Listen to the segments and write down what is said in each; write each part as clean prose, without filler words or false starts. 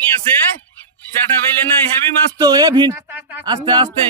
কি আছে চাটা বাইলে না হেভি মাছ তো এ ভিন আস্তে আস্তে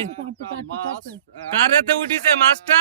কারেতে উঠিছে মাছটা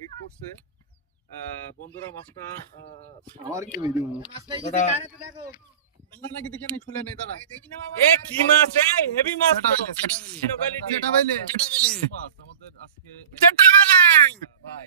হিট করছে বন্ধুরা মাছটা আমার কি হইলো নাকি দেখে আমি খুলে নেই দাঁড়া এ কি মাছ এ হেভি মাছ তো যেটা বাইলে মাছ আমাদের আজকে যেটা বাইলে ভাই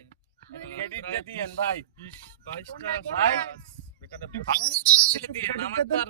ক্রেডিট দিয়েন ভাই 20-22টা ভাই এখানে দিয়েন আমার তার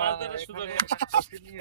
মাছ ধরার সুযোগ নেই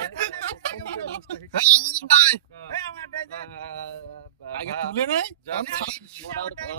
আগে তুলে নাই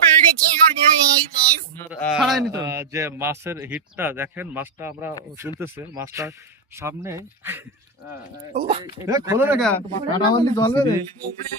পেয়ে গেছে আমার বড় ভাই মাছ যে মাছের হিটটা দেখেন মাছটা আমরা চলতেছে মাছটার সামনে খোলো না কেন কাটাবন্দি চলবে রে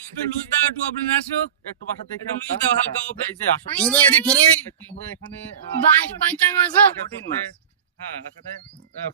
একটু লুজ দাও একটু আপনি আসুক একটু বাসা থেকে একটু লুজ দাও হালকা উপরে এই যে আসলে এদিক ফেরে আমরা এখানে বাস পাঁচটা মাছ কঠিন মাছ হ্যাঁ এখানে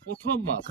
প্রথম মাছ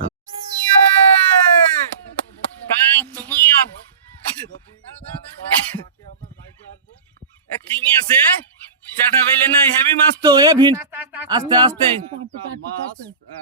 কা তোমার এ কি আছে চাটা বাইলে না হেভি মাছ তো এ ভিন আস্তে আস্তে মাছ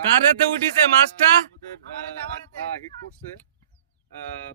কারেতে উঠিছে মাছটা হিট করছে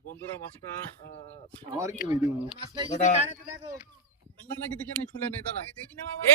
বন্ধুরা মাছটা আমার কি হইলো নাকি দেখে আমি খুলে নেই দাঁড়া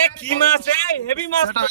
এ কি মাছ এ হেভি মাছ তো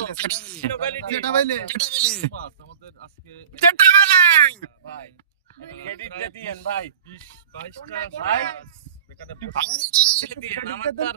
যেটা বাইলে মাছ আমাদের আজকে যেটা বাইলে ভাই ক্রেডিট দিয়েন ভাই 20-22টা ভাই এখানে দিয়েন আমার তার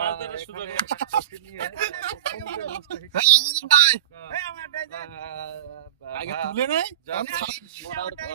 মাছ ধরার সুযোগ নেই আগে তুলে নাই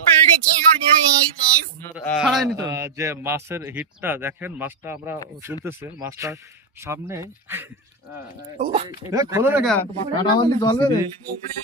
পেয়ে গেছে আমার বড় ভাই মাছ যে মাছের হিটটা দেখেন মাছটা আমরা চলতেছে মাছটার সামনে খোলো না কেন কাটাবন্দি চলবে রে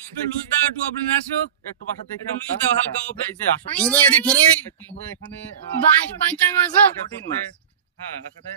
একটু লুজ দাও একটু আপনি আসুক একটু বাসা থেকে একটু লুজ দাও হালকা উপরে এই যে আসলে এদিক ফেরে আমরা এখানে বাস পাঁচটা মাছ কঠিন মাছ হ্যাঁ এখানে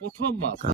প্রথম মাছ